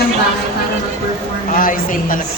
ng bahay para mag-perform. Ay, same talaga.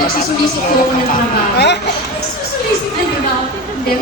Nagsusulisip po ako ng trabaho. Nagsusulisip ng trabaho. Hindi,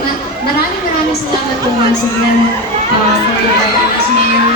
maraming salamat po once again for inviting us, Mayor.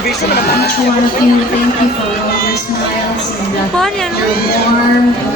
Each one of you, thank you for all your smiles and your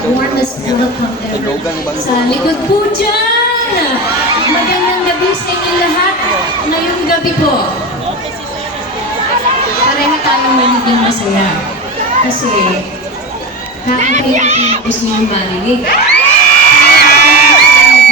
warmest welcome ever. Sa likod po dyan! Magandang gabi sa inyong lahat. Ngayong gabi po, pareha tayong magiging masaya. Kasi, nakakain ko yung gusto nyo marinig.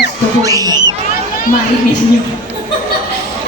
Gusto ko marinig nyo.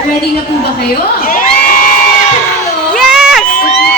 Ready na po ba kayo? Yes!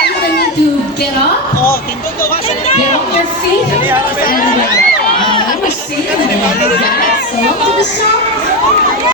You need to get up. Get on your feet. And